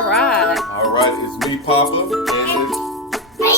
All right. All right, it's me, Papa, and it's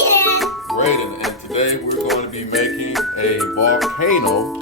Raiden. And today we're going to be making a volcano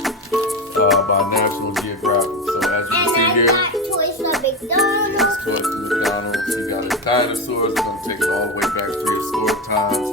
by National Geographic. So as you can see here, got toys from McDonald's. it's toys from McDonald's. You got a dinosaurs. We're going to take it all the way back prehistoric times.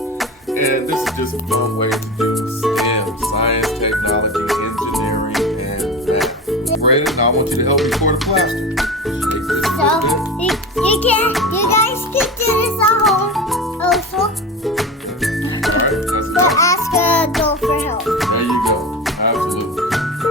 And this is just a fun way to do STEM, science, technology, engineering, and math. Raiden, now I want you to help me pour the plaster. Shake this a little bit. You guys can do this at home also. Alright, that's But enough. ask an adult for help. There you go. Absolutely.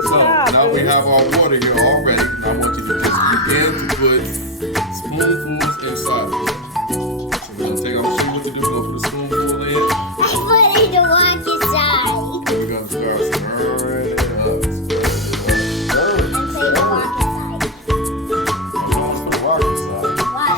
So now we have our water here already. Now I want you to just begin to put spoonfuls inside of it. So we're going to take, I'm going to show you what to do. We're going to put a spoonful in. I put it in the walk inside. And we're going to start stirring it up. And say the walk inside. I'm going to rock inside. Why?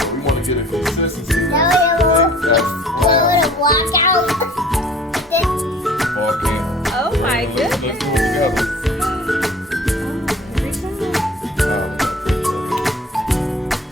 So we want to get a consistency. Now it That's will walk out. Then volcano. Oh my Let's do it together.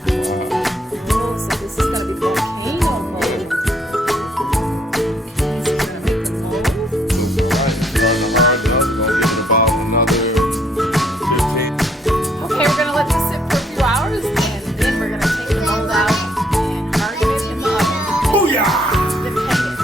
Oh, so this is gonna be volcano mode. This is gonna make the mold. Okay, we're gonna let this sit for a few hours, and then we're gonna take the mold out and harden it in the oven. Booyah! Then hang it.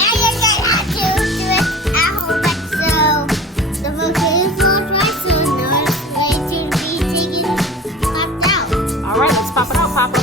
and you guys have to do it at home. So the volcano's not dry, so now it's going to be popped out. All right, let's pop it out, Papa.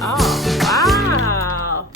Oh, wow.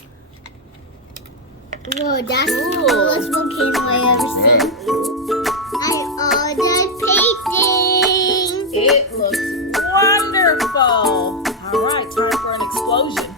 Whoa, that's the coolest volcano I ever seen. And all the painting. It looks wonderful. All right, time for an explosion.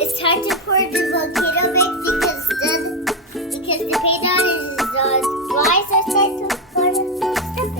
It's hard to pour the volcano mix because the paint on it is dry, so it's hard to pour the stuff in.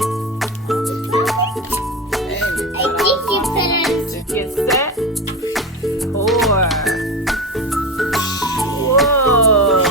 I think you put on. Get set. Pour. Whoa.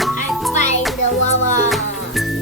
I find the lava.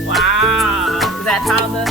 Wow. Is that how the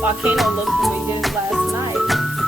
volcano looked when we did it last night?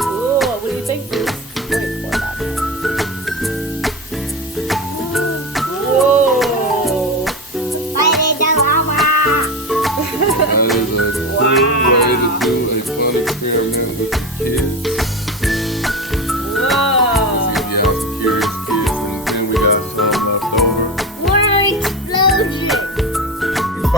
Ooh, what do you think, Bruce? Wait, pour that. Whoa. Finding the lava. Wow.